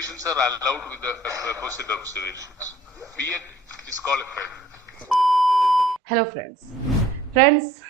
institutions are allowed with the opposite observations. B.Ed is qualified. Hello friends,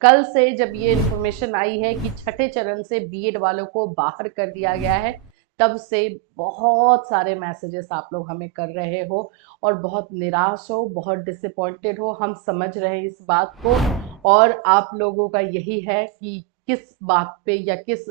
कल से जब ये इन्फॉर्मेशन आई है कि छठे चरण से बीएड वालों को बाहर कर दिया गया है, तब से बहुत सारे मैसेजेस आप लोग हमें कर रहे हो और बहुत निराश हो, बहुत डिसअपॉइंटेड हो। हम समझ रहे हैं इस बात को, और आप लोगों का यही है कि किस बात पे या किस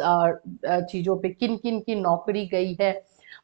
चीज़ों पे किन किन की नौकरी गई है।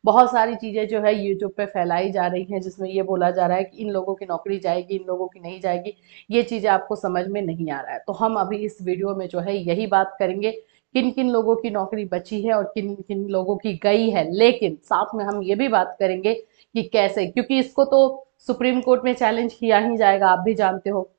बहुत सारी चीज़ें जो है यूट्यूब पे फैलाई जा रही हैं, जिसमें ये बोला जा रहा है कि इन लोगों की नौकरी जाएगी, इन लोगों की नहीं जाएगी। ये चीज़ें आपको समझ में नहीं आ रहा है, तो हम अभी इस वीडियो में जो है यही बात करेंगे, किन किन लोगों की नौकरी बची है और किन किन लोगों की गई है। लेकिन साथ में हम ये भी बात करेंगे कि कैसे, क्योंकि इसको तो सुप्रीम कोर्ट में चैलेंज किया ही जाएगा, आप भी जानते हो,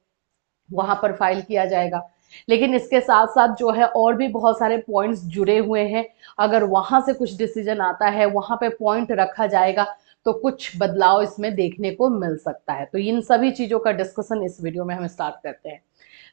वहां पर फाइल किया जाएगा। लेकिन इसके साथ साथ जो है और भी बहुत सारे पॉइंट्स जुड़े हुए हैं। अगर वहां से कुछ डिसीजन आता है, वहां पे पॉइंट रखा जाएगा, तो कुछ बदलाव इसमें देखने को मिल सकता है। तो इन सभी चीजों का डिस्कशन इस वीडियो में हम स्टार्ट करते हैं।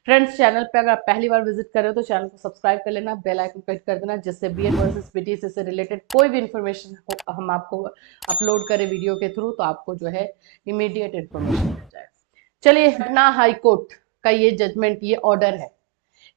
फ्रेंड्स, चैनल पे अगर आप पहली बार विजिट कर रहे हो तो चैनल को सब्सक्राइब कर लेना, बेल आइकन क्लिक कर देना, जिससे बीएड वर्सेस पीटीसी से रिलेटेड कोई भी इंफॉर्मेशन हम आपको अपलोड करें वीडियो के थ्रू, तो आपको जो है इमीडिएट इन्फॉर्मेशन मिल जाए। चलिए, पटना हाई कोर्ट का ये जजमेंट, ये ऑर्डर है।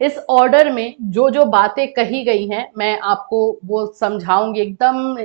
इस ऑर्डर में जो जो बातें कही गई हैं, मैं आपको वो समझाऊंगी, एकदम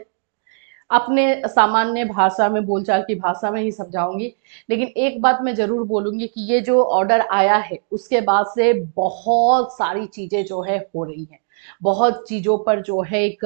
अपने सामान्य भाषा में, बोलचाल की भाषा में ही समझाऊंगी। लेकिन एक बात मैं जरूर बोलूंगी कि ये जो ऑर्डर आया है, उसके बाद से बहुत सारी चीजें जो है हो रही हैं। बहुत चीजों पर जो है एक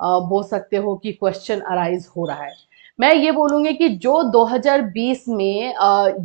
बोल सकते हो कि क्वेश्चन अराइज हो रहा है। मैं ये बोलूंगी कि जो 2020 में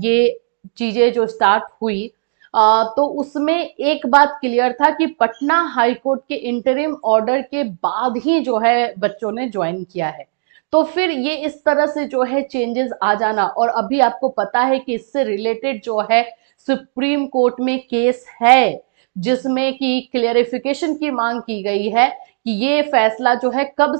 ये चीजें जो स्टार्ट हुई, तो उसमें एक बात क्लियर था कि पटना हाई कोर्ट के इंटरिम ऑर्डर के बाद ही जो है बच्चों ने ज्वाइन किया है। तो फिर ये इस तरह से जो है चेंजेस आ जाना, और अभी आपको पता है कि इससे रिलेटेड जो है सुप्रीम कोर्ट में केस है, जिसमें कि क्लियरिफिकेशन की मांग की गई है कि ये फैसला जो है कब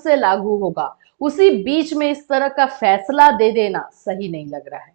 से लागू होगा। उसी बीच में इस तरह का फैसला दे देना सही नहीं लग रहा है।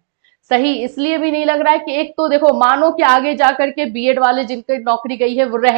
सही इसलिए भी नहीं लग रहा है कि एक तो देखो, मानो कि आगे जाकर के बीएड वाले जिनकी नौकरी गई है वो रह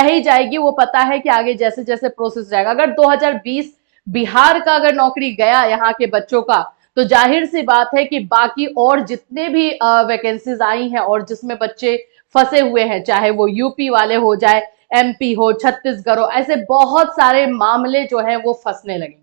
ही जाएगी, वो पता है कि आगे जैसे जैसे प्रोसेस जाएगा। अगर 2020 बिहार का अगर नौकरी गया यहाँ के बच्चों का, तो जाहिर सी बात है कि बाकी और जितने भी वैकेंसीज आई हैं और जिसमें बच्चे फंसे हुए हैं, चाहे वो यूपी वाले हो जाए, एमपी हो, छत्तीसगढ़ हो, ऐसे बहुत सारे मामले जो है वो फंसने लगेंगे।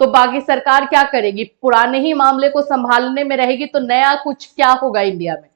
तो बाकी सरकार क्या करेगी? पुराने ही मामले को संभालने में रहेगी, तो नया कुछ क्या होगा इंडिया में?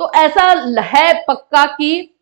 तो ऐसा है पक्का कि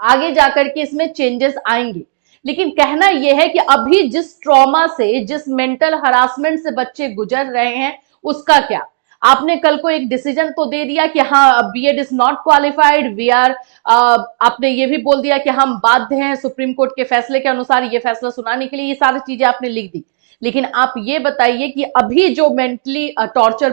आगे जाकर के इसमें चेंजेस आएंगे। लेकिन कहना यह है कि अभी जिस ट्रॉमा से, जिस मेंटल हरासमेंट से बच्चे गुजर रहे हैं, उसका क्या? आपने कल को एक डिसीजन तो दे दिया कि हाँ, BEd is not qualified, we are, आपने ये भी बोल दिया कि हम बाध्य हैं सुप्रीम कोर्ट के फैसले के अनुसार ये फैसला सुनाने के लिए, ये सारी चीजें आपने लिख दी। लेकिन आप ये बताइए कि अभी जो मेंटली टॉर्चर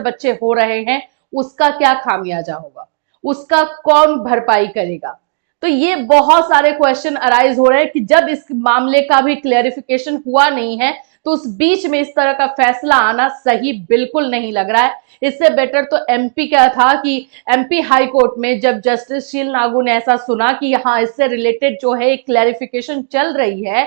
बच्चे हो रहे हैं, उसका क्या खामियाजा होगा? उसका कौन भरपाई करेगा? तो ये बहुत सारे क्वेश्चन अराइज हो रहे हैं कि जब इस मामले का भी क्लैरिफिकेशन हुआ नहीं है, तो उस बीच में इस तरह का फैसला आना सही बिल्कुल नहीं लग रहा है। इससे बेटर तो एमपी का था कि एमपी हाई कोर्ट में जब जस्टिस शील नागू ने ऐसा सुना कि हाँ, इससे रिलेटेड जो है क्लैरिफिकेशन चल रही है,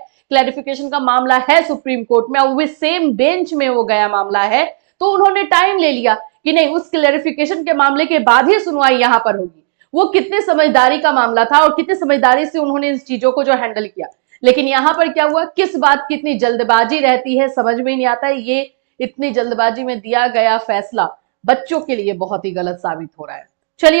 क्लैरिफिकेशन का मामला है सुप्रीम कोर्ट में, और वो सेम बेंच में वो गया मामला है, तो उन्होंने टाइम ले लिया कि नहीं, उस क्लैरिफिकेशन के मामले के बाद ही सुनवाई यहां पर होगी। वो कितने समझदारी का मामला था और कितने समझदारी से उन्होंने इस चीजों को जो हैंडल किया। लेकिन यहां पर क्या हुआ, किस बात की इतनी जल्दबाजी रहती है, समझ में नहीं आता है। ये इतनी जल्दबाजी में दिया गया फैसला बच्चों के लिए बहुत ही गलत साबित हो रहा है। चलिए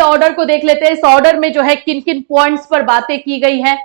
ऑर्डर को देख लेते हैं। इस ऑर्डर में जो है किन किन पॉइंट्स पर बातें की गई हैं,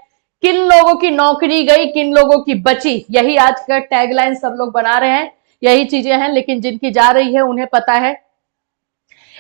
किन लोगों की नौकरी गई, किन लोगों की बची, यही आज का टैगलाइन सब लोग बना रहे हैं, यही चीजें हैं। लेकिन जिनकी जा रही है उन्हें पता है।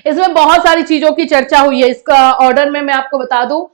इसमें बहुत सारी चीजों की चर्चा हुई है। इसका ऑर्डर में मैं आपको बता दूं,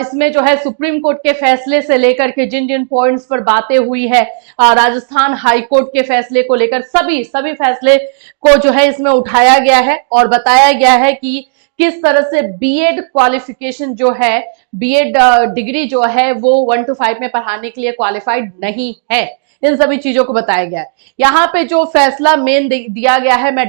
इसमें जो है सुप्रीम कोर्ट के फैसले से लेकर के जिन जिन पॉइंट्स पर बातें हुई है, राजस्थान हाई कोर्ट के फैसले को लेकर सभी फैसले को जो है इसमें उठाया गया है और बताया गया है कि किस तरह से बीएड क्वालिफिकेशन जो है, बीएड डिग्री जो है वो 1 to 5 में पढ़ाने के लिए क्वालिफाइड नहीं है। इन सभी चीजों को बताया गया है। यहाँ पे जो फैसला मेन दिया गया है, मैं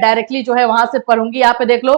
डायरेक्टली जो है वहां से पढ़ूंगी। यहाँ पे देख लो,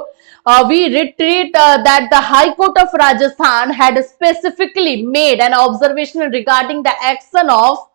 we reiterate that the high court of Rajasthan had specifically made an observation regarding the action of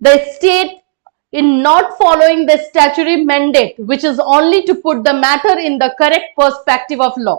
the state in not following the statutory mandate, which is only to put the matter in the correct perspective of law.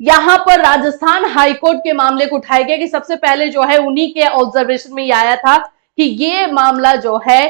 यहां पर Rajasthan high court के मामले को उठाया गया कि सबसे पहले जो है उन्हीं के ऑब्जर्वेशन में ये आया था कि ये मामला जो है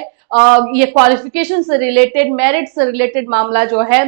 ये क्वालिफिकेशन से रिलेटेड, मेरिट से रिलेटेड मामला जो है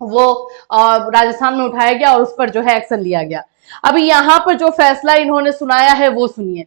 वो राजस्थान में उठाया गया और उस पर जो है एक्शन लिया गया। अभी यहां पर जो फैसला इन्होंने सुनाया है वो सुनिए।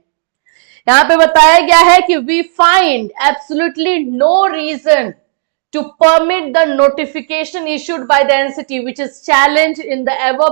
यहां पे बताया गया है कि we find absolutely no reason to permit the notification issued by the NCT which is challenge in the ever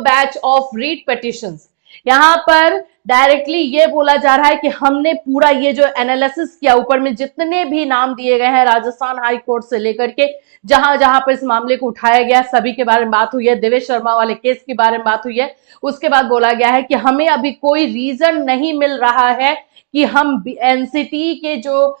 batch of writ petitions. यहां पर डायरेक्टली ये बोला जा रहा है कि हमने पूरा ये जो एनालिसिस किया, ऊपर में जितने भी नाम दिए गए हैं राजस्थान हाई कोर्ट से लेकर के जहां जहां पर इस मामले को उठाया गया सभी के बारे में बात हुई है, देवेश शर्मा वाले केस के बारे में बात हुई है। उसके बाद बोला गया है कि हमें अभी कोई रीजन नहीं मिल रहा है कि हम एनसीटी के जो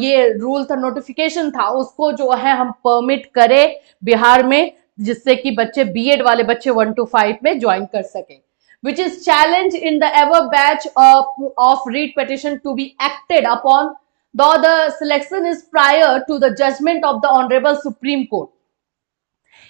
ये रूल था, नोटिफिकेशन था, उसको जो है हम परमिट करें बिहार में, जिससे कि बच्चे बीएड वाले बच्चे 1 to 5 में ज्वाइन कर सके, which is challenged in the ever batch of read petition to be acted upon, though the selection is prior to the judgment of the Honorable Supreme Court.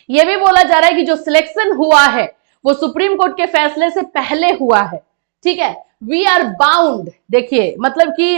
ये भी बोला जा रहा है कि जो सिलेक्शन हुआ है वो सुप्रीम कोर्ट के फैसले से पहले हुआ है, ठीक है। वी आर बाउंड, देखिए मतलब कि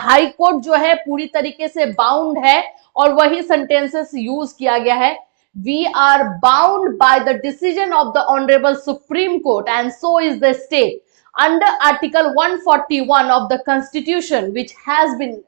हाई कोर्ट जो है पूरी तरीके से बाउंड है और वही सेंटेंसेस यूज किया गया है। We are bound by the decision of the Honorable Supreme Court, and so is the state under Article 141 of the Constitution, which has been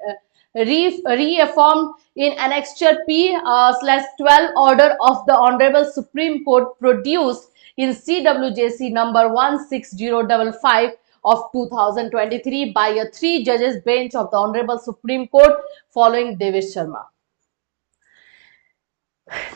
reaffirmed in Annexure P/12 order of the Honorable Supreme Court produced in CWJC number 16055 of 2023 by a 3 judges bench of the Honorable Supreme Court following Devesh Sharma.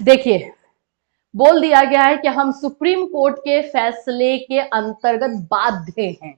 देखिए बोल दिया गया है कि हम supreme court के फैसले के अंतर्गत बाध्य हैं,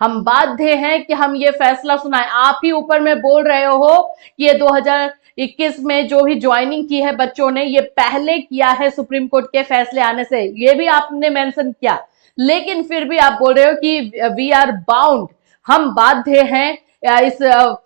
हम बाध्य हैं कि हम ये फैसला सुनाएं। आप ही ऊपर में बोल रहे हो कि ये 2021 में जो भी ज्वाइनिंग की है बच्चों ने ये पहले किया है सुप्रीम कोर्ट के फैसले आने से, ये भी आपने मेंशन किया, लेकिन फिर भी आप बोल रहे हो कि वी आर बाउंड, हम बाध्य हैं इस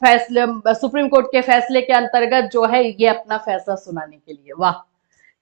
फैसले सुप्रीम कोर्ट के फैसले के अंतर्गत जो है ये अपना फैसला सुनाने के लिए। वाह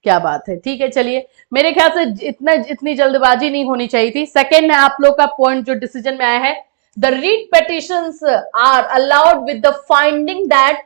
क्या बात है, ठीक है। चलिए मेरे ख्याल से इतनी जल्दबाजी नहीं होनी चाहिए थी। सेकेंड है आप लोग का पॉइंट जो डिसीजन में आया है, the writ petitions are allowed with the finding that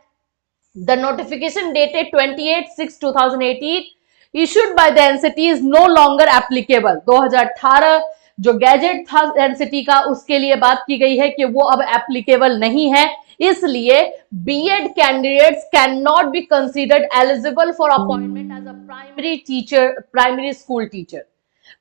the notification dated 28/6/2018 issued by the NCT is no longer applicable। 2018 जो गैजेट था एनसीटी का उसके लिए बात की गई है कि वो अब एप्लीकेबल नहीं है, इसलिए BEd candidates can not be considered eligible for appointment as a primary teacher, primary school teacher.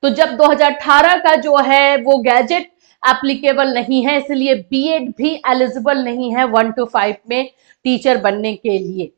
तो जब 2018 का जो है वो गैजेट एप्लीकेबल नहीं है, इसलिए बीएड भी एलिजिबल नहीं है 1 to 5 में टीचर बनने के लिए,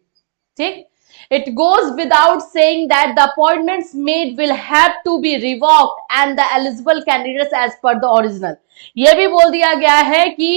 ठीक। It goes without saying that the appointments made will have to be revoked and the eligible candidates as per the original। ये भी बोल दिया गया है कि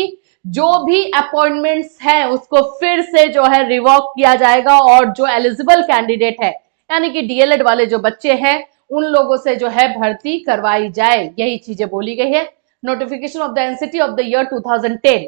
जो भी अपॉइंटमेंट्स हैं उसको फिर से जो है रिवॉक किया जाएगा और जो एलिजिबल कैंडिडेट है यानी कि डीएलएड वाले जो बच्चे हैं उन लोगों से जो है भर्ती करवाई जाए, यही चीजें बोली गई है। Notification of the NCT of the year 2010।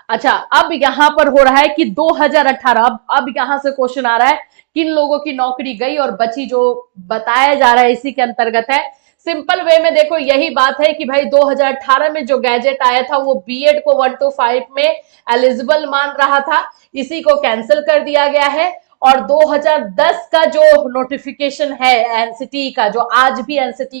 अच्छा अब यहां पर हो रहा है कि 2018, अब यहां से क्वेश्चन आ रहा है किन लोगों की नौकरी गई और बची, जो बताया जा रहा है इसी के अंतर्गत है। सिंपल वे में देखो यही बात है कि भाई 2018 में जो गैजेट आया था वो बीएड को 1 to 5 में एलिजिबल मान रहा था, इसी को कैंसिल कर दिया गया है। और 2010 का जो नोटिफिकेशन है एनसीटी का, जो आज भी एनसीटी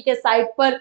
के साइट पर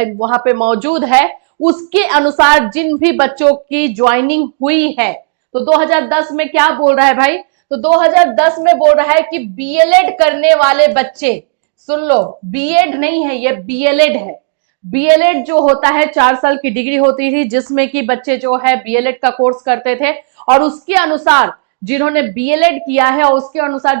वहां पे मौजूद है, उसके अनुसार जिन भी बच्चों की ज्वाइनिंग हुई है, तो 2010 में क्या बोल रहा है भाई, तो 2010 में बोल रहा है कि बीएलएड करने वाले बच्चे, सुन लो बीएड नहीं है ये बीएलएड है। बीएलएड जो होता है 4 साल की डिग्री होती थी जिसमें कि बच्चे जो है बीएलएड का कोर्स करते थे और उसके अनुसार जिन्होंने बीएलएड किया है और उसके अनुसार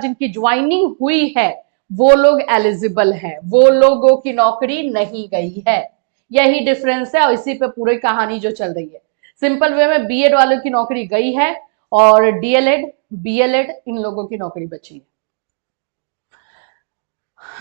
जिनकी ज्वाइनिंग हुई है वो लोग एलिजिबल हैं, वो लोगों की नौकरी नहीं गई है। यही डिफरेंस है और इसी पे पूरी कहानी जो चल रही है। सिंपल वे में बीएड वालों की नौकरी गई है और डीएलएड, बीएलएड इन लोगों की नौकरी बची है।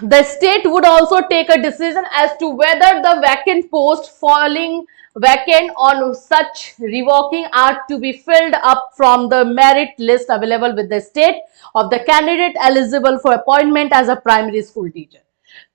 The state would also take a decision as to whether the vacant post falling vacant on such revoking are to be filled up from the merit list available with the state of the candidate eligible for appointment as a primary school teacher.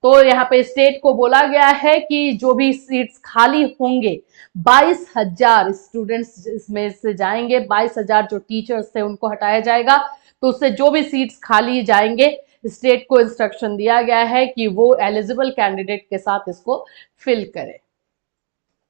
तो यहाँ पे state को बोला गया है कि जो भी सीट्स खाली होंगे 22,000 स्टूडेंट्स इसमें से जाएंगे, 22,000 जो टीचर्स थे उनको हटाया जाएगा, तो उससे जो भी सीट्स खाली जाएंगे स्टेट को इंस्ट्रक्शन दिया गया है कि वो एलिजिबल कैंडिडेट के साथ इसको फिल करे।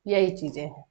यही चीजें हैं।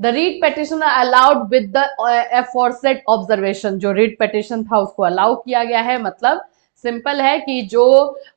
The writ petition allowed with the aforesaid observation, जो रीट पेटिशन था उसको अलाउ किया गया है, मतलब सिंपल है कि जो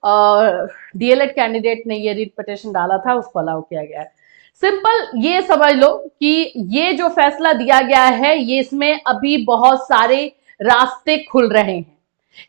डीएलएड कैंडिडेट ने ये रीट पिटीशन डाला था उसको अलाउ किया गया है। सिंपल ये समझ लो कि ये जो फैसला दिया गया है ये इसमें अभी बहुत सारे रास्ते खुल रहे हैं।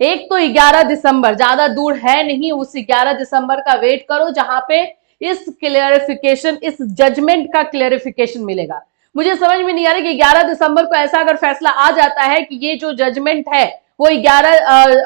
एक तो 11 दिसंबर, ज्यादा दूर है नहीं, उस 11 दिसंबर का वेट करो जहां पे इस क्लियरिफिकेशन, इस जजमेंट का क्लियरिफिकेशन मिलेगा। मुझे समझ में नहीं आ रहा कि 11 दिसंबर को ऐसा अगर फैसला आ जाता है कि ये जो जजमेंट है वो 11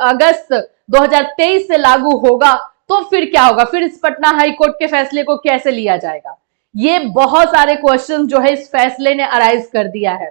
अगस्त 2023 से लागू होगा, तो फिर क्या होगा, फिर इस पटना हाई कोर्ट के फैसले को कैसे लिया जाएगा। ये बहुत सारे क्वेश्चन जो है इस फैसले ने अराइज कर दिया है,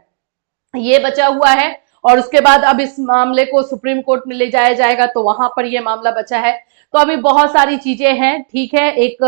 ये बचा हुआ है। और उसके बाद अब इस मामले को सुप्रीम कोर्ट में ले जाया जाएगा, तो वहां पर ये मामला बचा है। तो अभी बहुत सारी चीजें हैं, ठीक है। एक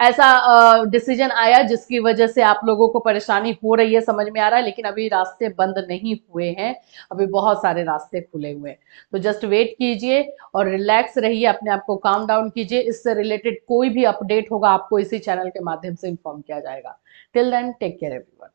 ऐसा डिसीजन आया जिसकी वजह से आप लोगों को परेशानी हो रही है, समझ में आ रहा है, लेकिन अभी रास्ते बंद नहीं हुए हैं, अभी बहुत सारे रास्ते खुले हुए हैं। तो जस्ट वेट कीजिए और रिलैक्स रहिए, अपने आप को काम डाउन कीजिए। इससे रिलेटेड कोई भी अपडेट होगा आपको इसी चैनल के माध्यम से इन्फॉर्म किया जाएगा। Till then take care everyone.